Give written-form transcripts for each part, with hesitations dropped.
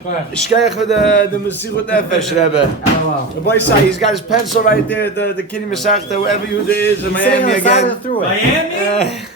Shkeich with the Mesichut Nefesh Rebbe. The boy say he's got his pencil right there. The Kinyan Hamasechta, whoever Yehuda is in Miami again. Miami?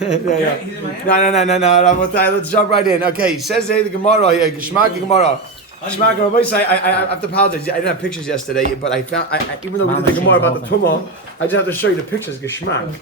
No. Let's jump right in. Okay, says the Gemara here. Geschmack Gemara. Geschmack Gemara. Boy say I have to apologize. I didn't have pictures yesterday, but I found even though we did the Gemara about the Tumah, I just have to show you the pictures. Geschmack.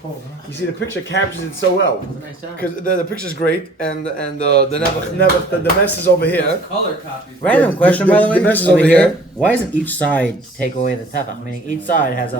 You see, the picture captures it so well because the picture's great, and the mess is over here. Color copy. Random question, by the way. The mess is over here. Why doesn't each side take away the tefach? Meaning each side has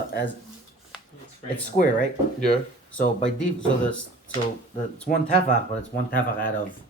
it's square, right? Yeah. So by deep, it's one tefach, but it's one tefach out of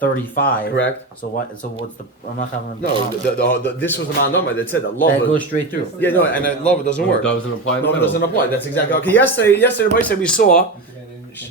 35. Correct. So what? So what's the? I'm not having. No, this was the Mandama that said that That love goes straight through. Yeah, no, and love it doesn't work. Doesn't apply. No, it doesn't apply. That's exactly okay. Yesterday, boy said we saw.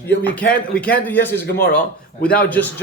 We can't do yesterday's Gemara without just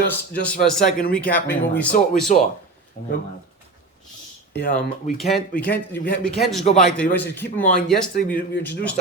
for a second recapping what we saw. We can't just go back there. You said keep in mind. Yesterday we introduced.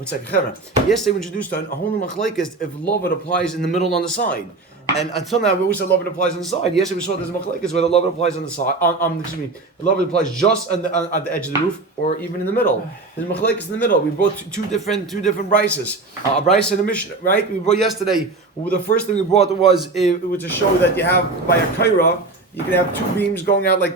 Yesterday we introduced a whole new machlekes if love it applies in the middle on the side. And until now, we always said love it applies on the side. Yesterday we saw there's a machlekes where the love it applies on the side. The love it applies just at the edge of the roof or even in the middle. There's machlekes in the middle. We brought two different brises. A brise and a Mishnah, right? We brought yesterday. The first thing we brought was to show that you have by a kaira, you can have two beams going out like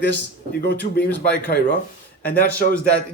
this. You go two beams by a kaira, and that shows that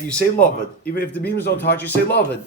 you say love it. Even if the beams don't touch, you say love it.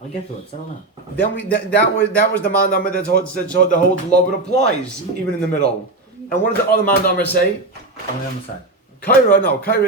I'll get to it. Settle down. Then that was the mandama that holds the whole love it applies even in the middle. And what does the other mandama say? Only on the side. Kaira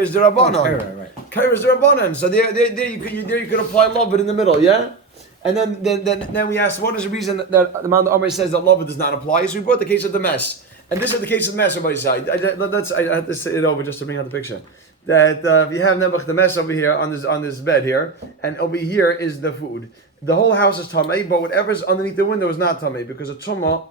is the rabbanon. Kaira, right? Kaira is the rabbanon. So there you could apply love it in the middle, yeah. And then we asked what is the reason that the mandama says that love it does not apply. So we brought the case of the mess, and this is the case of the mess. Everybody side. I had to say it over just to bring out the picture. That if you have the mess over here on this bed here, and over here is the food. The whole house is tamei, but whatever's underneath the window is not tamei because a tumah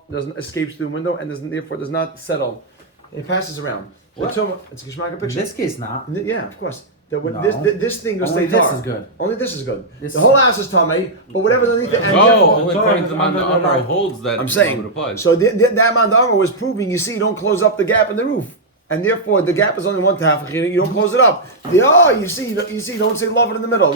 doesn't escapes through the window and therefore does not settle. It passes around. What? It's a Geshmaka picture. In this case, not. Yeah, of course. When No. this thing goes Only stay this tar. is good. Only this is good. This the whole house is tamei, but whatever's underneath the and Only according to the man the Amar holds that. I'm saying. It applies. So that man the Amar was proving. You see, you don't close up the gap in the roof. And therefore, the gap is only one half. You don't close it up. You see, don't say love it in the middle,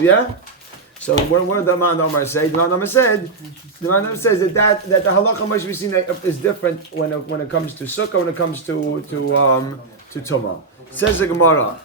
yeah? So what did the man Omar say? The man Omar says that the halacha must be seen is different when it comes to sukkah, when it comes to tumah. Says the Gemara.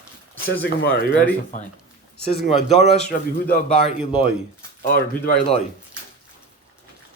You ready? So funny. Says the Gemara. Darash Rabbi Yehuda bar Eloi. Oh, Rabbi Yehuda bar Eloi.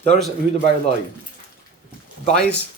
Darash Rabbi Yehuda bar Eloi. Bais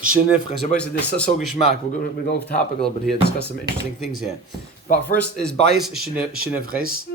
Shinifches. Everybody said this is so geschmack. We're going off topic a little bit here, discuss some interesting things here. But first is Bais Shinifches.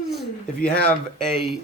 If you have a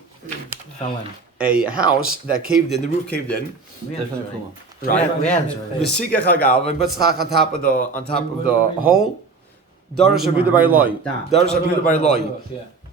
house that caved in, the roof caved in. We had it already. Right. We had it already. The sikach hagav and put schach on top of the hole. Darash Rabbi Yehuda bar Eloi. Darash Rabbi Yehuda bar Eloi.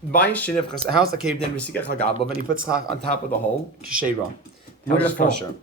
Bais Shinifches. A house that caved in with sikach hagav and he put schach on top of the hole. Kishera. Where's the hole?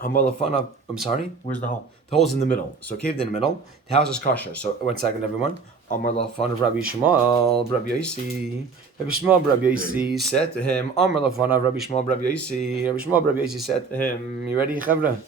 I'm sorry? Where's the hole? The hole's in the middle. So caved in the middle. The house is kosher. So 1 second, everyone. Amar lafan of Rabbi Shmuel, Rabbi Yosi. Rabbi Yosi said to him, Amar lafan of Rabbi Shmuel, Rabbi Yosi said to him, you ready, Chavra?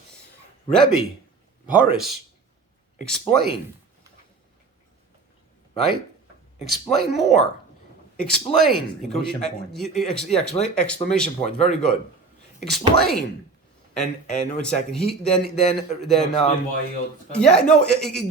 Rabbi, Harish, explain. Right? Explain more. Explain. Exclamation point. Explain. Exclamation point. Very good. Explain. And 1 second.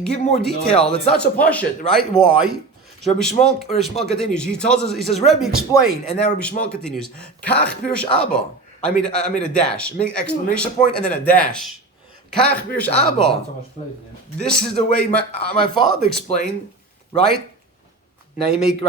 Give more detail. It's not so pashut, right? Why? So Rabbi Shmuel continues. He tells us. He says, "Rabbi, explain." And then Rabbi Shmuel continues. Kach pirsh abba. I made a dash. I made an exclamation point and then a dash. Kach pirsh abba. This is the way my father explained, right? Now you make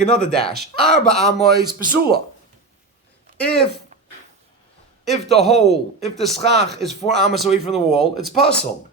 another dash. Arba amois pesula. If the schach is 4 amos away from the wall, it's puzzle.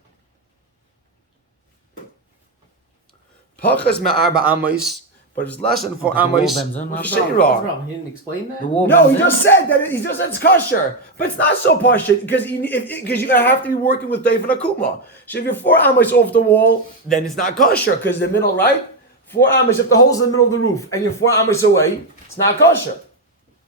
Pachas me'arba amos, but it's less than 4 amos. He didn't explain that? No, he just said it's kosher, but it's not so kosher because you have to be working with Dave and Akuma. So if you're 4 amos off the wall, then it's not kosher because the middle, right? 4 amos. If the hole's in the middle of the roof and you're 4 amos away, it's not kosher.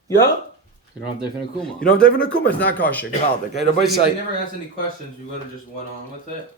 Yeah. You don't have different akuma. You don't have different akuma. It's not kosher. Okay, everybody say. You never asked any questions. You would have just went on with it.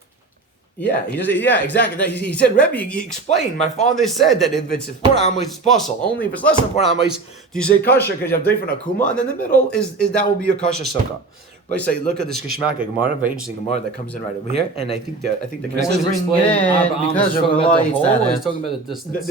Yeah, he just exactly. He said, Rebbe, he explained. My father said that if it's 4 amos, it's possible. Only if it's less than 4 amos, do you say kasha because you have different akuma, and then the middle is that will be your kasha sukkah. But I say, look at this Kishmaka Gemara, very interesting Gemara that comes in right over here, and I think the Because connection- bring it in because he's of talking the about the lights whole, that or he's it's- talking about the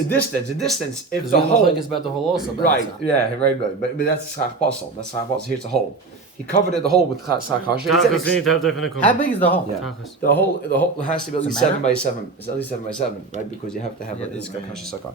distance. the distance. If Because the whole is about the whole also. right, yeah, very good. But that's schach posel. That's schach posel. Here's the hole. He covered it the hole with schach kasha. He said Tachas, you need to have different How big is the hole? Yeah. Tachas. The whole has to be at Does least it 7 by 7. It's at least 7 by 7, right? Because you have to have this kasha sukkah.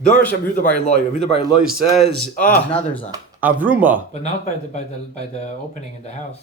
Darsh Rabbi Yehuda Bar Eloi. Rabbi Yehuda Bar Eloi says, Now there's a. Avruma. But not by the opening in the house.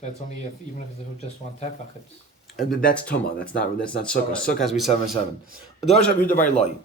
That's only even if it's just one tefach. It's And that's tuma. That's not sukkah. Sukkah has to be 7 by 7. Darsh Rabbi Yehuda Bar Eloi.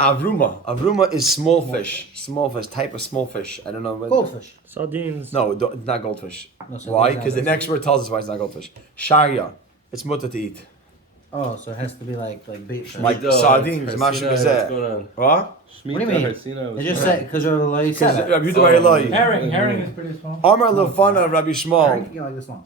Avruma is small fish. Small fish, type of small fish. I don't know. Goldfish. Sardines. No, it's not goldfish. No, so Why? these are Because the those. next word tells us why it's not goldfish. Sharia. It's mutter to eat. Oh, so it has to be like bait fish. Like sardines, mashu kazeh. What? What do you mean? It just said because you're like Because seven. Rabbi Yehuda Bar Eloi. herring is pretty small. Amar lefana Rabbi Shmuel. You know, like this one.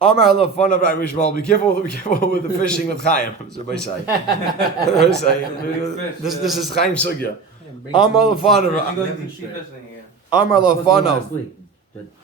Amar lefana Rabbi Shmuel. Be careful with the fishing with Chaim. That's what I say. This is Chaim sugya. Amar lefana. Amar lefana.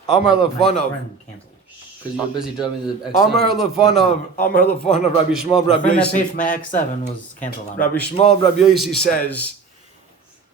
Amar My lefana. friend canceled. Because you're busy driving the X7. Amar lefana. Rabbi Shmuel. My Rabbi friend that paid Yossi. for my X7 was canceled on me. Rabbi Shmuel. Rabbi Yossi says.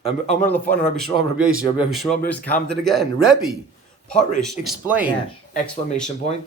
Amar lefana Rabbi Shmuel. Rabbi Yossi. Rabbi Shmuel. Rabbi Yossi commented again. Rebbe. Parish. Explain. Dash. Exclamation point.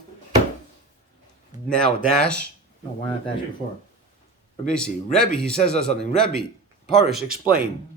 Now dash. No, why not dash before? Rabbi Yossi. Rebbe. He says something. Rebbe. Parish. Explain.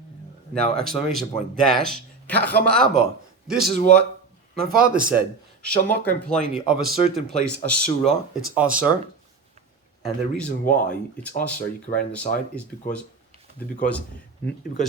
Now exclamation point. Dash. Kachama Abba. This is what my father said. Shalmakam Pliny of a certain place, Asura, it's Asar. And the reason why it's Asar, you can write on the side, is because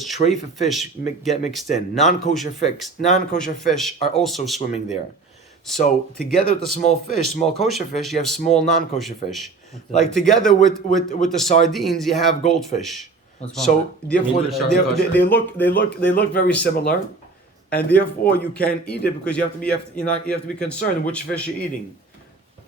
tray for fish get mixed in. Non-kosher fish are also swimming there. So together with the small kosher fish, you have small non-kosher fish. Like together with the sardines, you have goldfish. What's wrong So therefore Maybe the shark they look very similar. And therefore, you can't eat it because you have to be concerned which fish you're eating.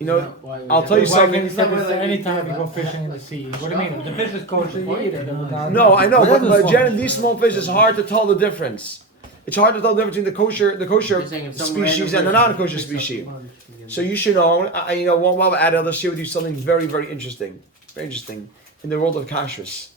You know, I'll tell you Why something. can't you say this anytime you go fishing in the sea? What do you mean? If the fish is kosher, you eat it. No, I know, Whatever but is Jen, these small fish, it's hard to tell the difference. It's hard to tell the difference between the kosher You're saying if some species and random the person non-kosher picks up species. one, So you should know. While I'm at it, I'll share with you something very, very interesting. Very interesting in the world of kashrus.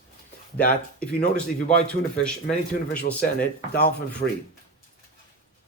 That if you notice, if you buy tuna fish, many tuna fish will say on it dolphin free.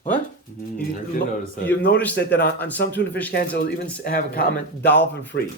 What? You've noticed that on some tuna fish cans, it'll even have a comment, dolphin free.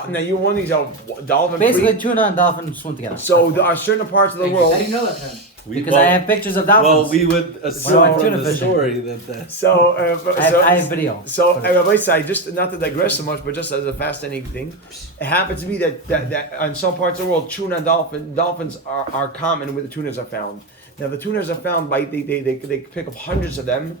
Now you're wondering, dolphin Basically, free? tuna and dolphin swim together. So there are certain parts of the world. How do you know that then? Because I have pictures of dolphins. Well, we would assume Well, from tuna the fishing. story that So, I have video. So, Footage. Rabbi Say, just not to digress so much, but just as a fascinating thing, it happens to be that on some parts of the world, tuna and dolphins are common where the tunas are found. Now, the tunas are found by they pick up hundreds of them,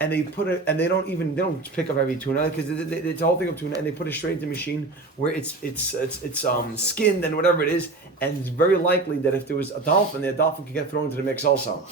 and they put it, and they don't pick up every tuna because it's a whole thing of tuna, and they put it straight into the machine where it's skinned and whatever it is, and it's very likely that if there was a dolphin, the dolphin could get thrown into the mix also.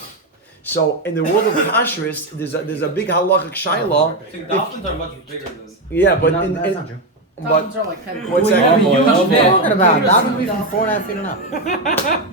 So in the world of kashrus, there's a big halachic shaila. Dolphins are much bigger than. Yeah, but No, that's not true. Dolphins are like 10 What's What that? are you Huge talking about? Dolphins be from 4.5 feet and up.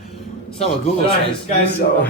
That's not what Google says. So, I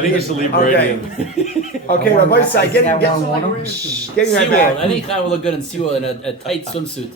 think it's the Libranian. okay, Rabbi Say, I get want right one of them. back. SeaWorld. I think I will look good in SeaWorld in a tight swimsuit.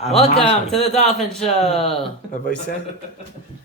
I'm Welcome not- to the Dolphin Show. Rabbi Say,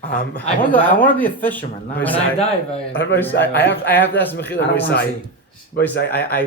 I want to be a fisherman. Not When When a- I dive, Rabbi Say, I have to ask Mechila. I Rabbi don't want to Say, see. Rabbi Say, I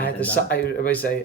had to. Rabbi Say,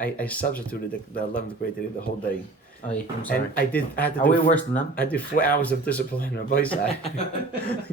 I substituted the 11th grade today the whole day, Oh, yeah, I'm sorry. and I had to. Are we worse than them? I did 4 hours of discipline. Rabbi Say,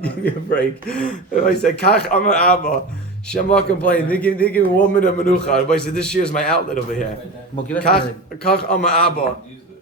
give me a break. Rabbi Say, Kach Amar Abba, Shema complained. They give me 1 minute of menucha. Rabbi Say, this year's my outlet over here. Well, give us Kach Amar Abba,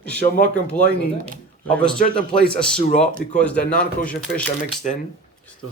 Shema complaining of a certain place Asura because the non-kosher fish are mixed in.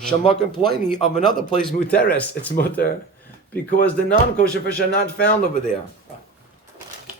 Shema complaining of another place Muteres. It's muter because the non-kosher fish are not found over there.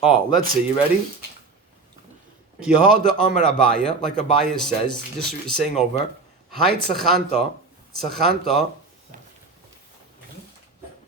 Oh, let's see. You ready? Kihada Amar Abaya, like Abaya says, just saying over. Hai tzachanta,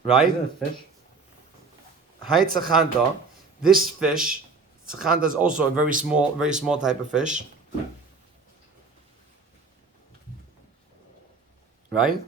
right? Isn't it fish? Hai tzachanta, this fish, Tzachanta is also a very small type of fish. Right?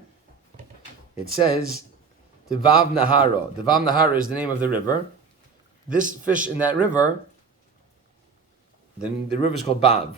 It says, Devav Nahara. Devav Nahara is the name of the river. This fish in that river, then the river is called Bav.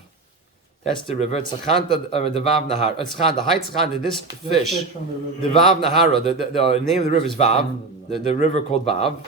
That's the river. Tzachanta, Devav Nahara. Tzachanta, hi Tzachanta, this fish, from the river. Devav Nahara, the name of the river is Vav, the river called Vav.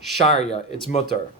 Sharia, it's mutter.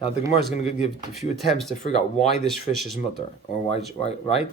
Now the Gemara is going to give a few attempts to figure out why this fish is mutter, or why right?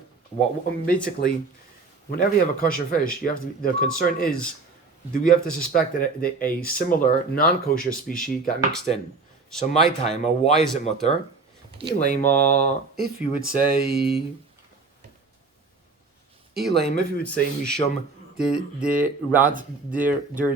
Basically, whenever you have a kosher fish, you have to. The concern is, do we have to suspect that a similar non-kosher species got mixed in? So my time, why is it mutter? If you would say, mishum der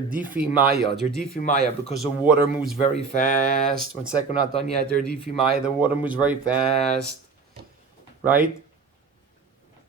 difi maya, because the water moves very fast. 1 second, not done yet. Der difi maya, the water moves very fast, right?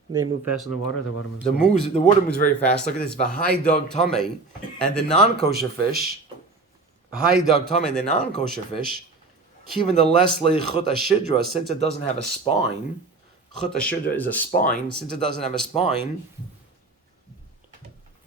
They move faster than the water. The water moves. The water moves very fast. Look at this. V'hai dog tame, and the non-kosher fish. Hai dog tame, the non-kosher fish. Even the less le chut ashidra, since it doesn't have a spine. Chut ashidra is a spine. Since it doesn't have a spine,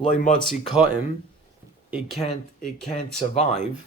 loy matzi kaim, it can't survive.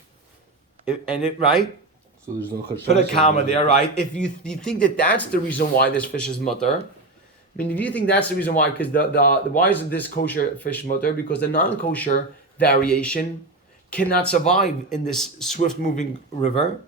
Right. So there's no Put a comma there, right? If you think that that's the reason why this fish is mutter. I mean, if you think that's the reason why, because the why isn't this kosher fish mutter? Because the non-kosher variation cannot survive in this swift-moving river.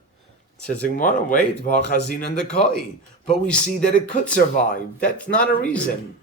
It says, wait, v'hachazin and the koi. But we see that it could survive. That's not a reason.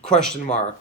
Question mark.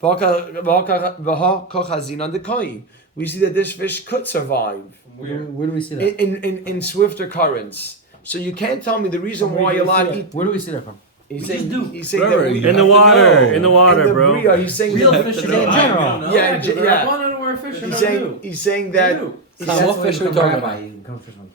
V'hachazin and the koi. We see that this fish could survive. Where do we see that? In swifter currents. So you can't tell me the reason why you're allowed to eat. Where do we see that from? He's We saying, just do. he's saying Wherever that you we, In the water. In the water, in the bro. bria, he's saying Real that, fish in in general. Yeah, yeah. We're fishing. he's saying that he's Tom, saying, what fish are we talking about? Doesn't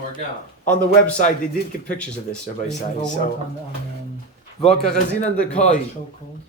work out. on the website they did get pictures of this, Rabbi Sai. Go work So on the koi. so cold.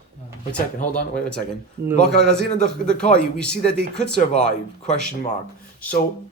Wait a second, hold on, wait a second. The koi, we see that they could survive, question mark. So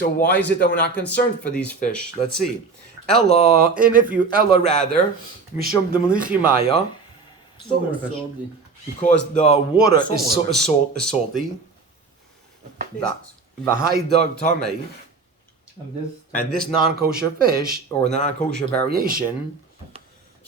why is it that we're not concerned for these fish? Let's see. Ella, and if you rather, Mishum Demlichi Maya, because the water is salty. The high dog tame, and this non-kosher fish or non-kosher variation,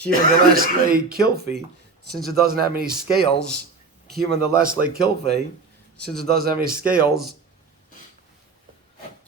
even the less lay kilfi, since it doesn't have any scales, even the less lay kilfi, since it doesn't have any scales,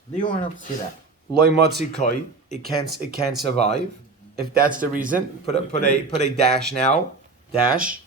Do you want to see that? loy matzi koi, it can't survive. If that's the reason, put a dash now, dash.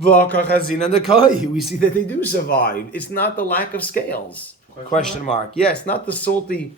V'akachazin and the koi, we see that they do survive. It's not the lack of scales. Question mark. Yeah, it's not the salty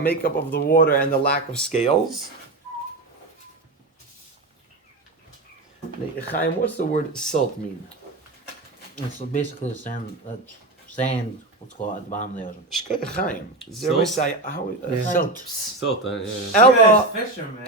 makeup of the water and the lack of scales. Chaim, what's the word salt mean? So basically, sand. What's called at the bottom of the ocean. Chaim. Salt? Silt. Yeah. Ella, Fisherman.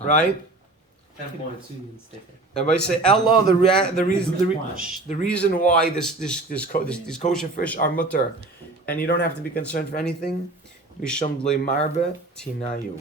right? 10.2 sticker. Everybody say Ella. The reason why these kosher fish are mutter, and you don't have to be concerned for anything. Misham marbe tinayu,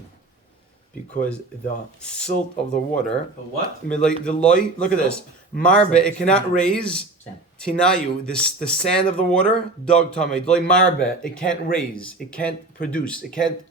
because the silt of the water. The what? I mean, like the loy. Look at this. Marbe, it cannot raise. Sand. Tinayu, the sand of the water. Dog tummy. Loy marbe, it can't raise. It can't produce. It can't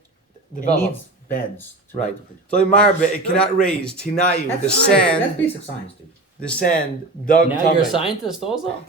develop. It needs beds. Right. Loy marbe, it cannot raise. Tinayu, the sand. That's basic science, dude. The sand. Dog Now tummy. you're a scientist also?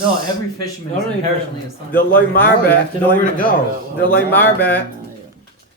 No, every fisherman is No, inherently no. a scientist. The loy Oh, you marbe. have to know where to go. The loy marbe.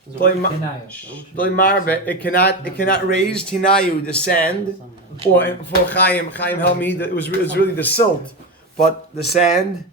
Loy Tinayu. marbe, it cannot raise. Tinayu, the sand. Or for Chaim help me. It was really the silt, but the sand.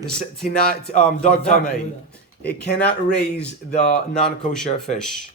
Dog tummy. It cannot raise the non-kosher fish.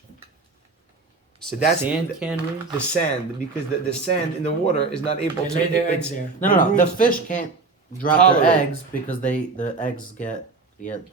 So that's Sand can raise? the sand, because the sand in the water is not able They to. lay their it's- eggs there. No. It The moves- fish can't drop Tolerate. their eggs because the eggs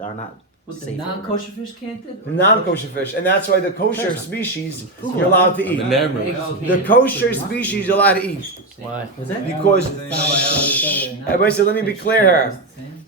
are not What the safe. non-kosher fish can't do? The non-kosher fish, and that's why the kosher species you're allowed to eat. The Namrud. The kosher species you're allowed to eat. Why? Is that? Because everybody said, let me be clear here.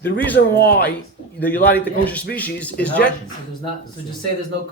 The reason why you're allowed to eat the kosher species is So there's not. So just say there's no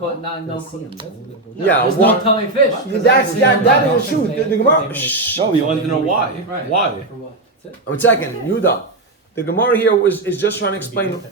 yeah. There's One, no tummy fish. that is true. The Gemara. Shh. No, you want to know why? Right. Why? For what? That's it. 1 second, Yuda. The Gemara here is just trying to explain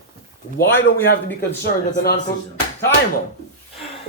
why don't we have to be concerned that the non-kosher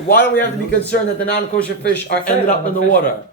why don't we have to be concerned that the non-kosher fish are ended up in the water?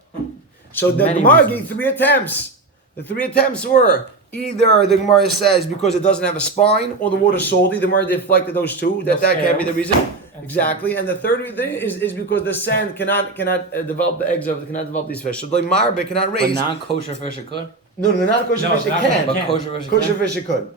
So the Many Gemara reasons. gave 3 attempts. The 3 attempts were either the Gemara says because it doesn't have a spine or the water's salty. The Gemara deflected those two. That can't be the reason. Exactly. And the third thing is because the sand cannot develop the eggs cannot develop these fish. So the marbe cannot But raise. non-kosher fish it could. No, the non-kosher fish it not can. But can. kosher fish it Kosher can. fish it could.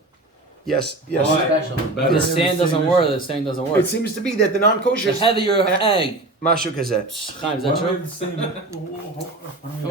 Yes. Special. The sand doesn't work. The sand doesn't work. It seems to be that the non-kosher The heavier egg. Mashu kazeh. Chaim, is that true?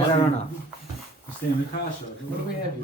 I don't know. What do we have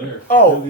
here? Oh.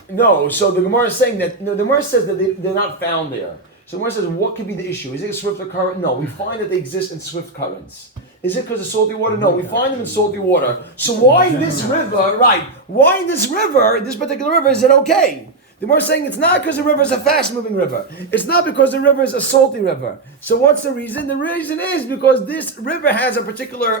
No, so the Gemara is saying that the Gemara says that they're not found there. So the Gemara says, what could be the issue? Is it a swift or current? No, we find that they exist in swift currents. Is it because of salty water? No, we find them in salty water. So why in this river, right? Why in this river, this particular river, is it okay? The Gemara is saying it's not because the river is a fast-moving river. It's not because the river is a salty river. So what's the reason? The reason is because this river has a particular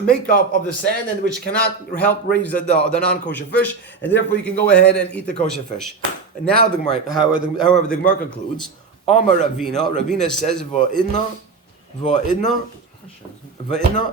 makeup of the sand and which cannot help raise the non-kosher fish, and therefore you can go ahead and eat the kosher fish. And now the Gemara, however, the Gemara concludes, Amar Ravina says, Va'idna,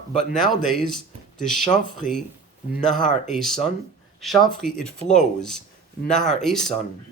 but nowadays, the Shafri Nahar Esan, Shafri, it flows, Nahar Esan,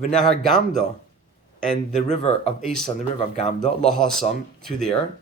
V'Nahar Gamda, and the river of Esan, the river of Gamda, Lahasam, to there.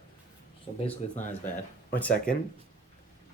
So basically, it's not as bad. 1 second.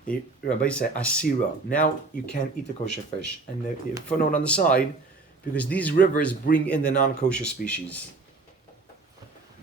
The Rabbi said, Asira, now you can't eat the kosher fish. And the footnote on the side, because these rivers bring in the non-kosher species.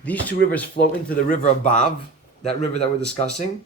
These 2 rivers flow into the river of Bav, that river that we're discussing.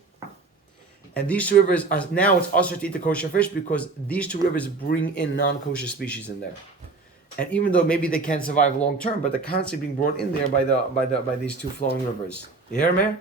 And these 2 rivers, now it's usher to eat the kosher fish because these 2 rivers bring in non-kosher species in there. And even though maybe they can't survive long term, but they're constantly being brought in there by these 2 flowing rivers. You hear me?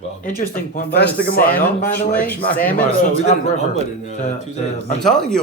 Well, Interesting point. That's the Gemara, Salmon, no? by the way. Shmak Salmon Gemara. we eats did an upriver. omelet in 2 days. I'm telling you.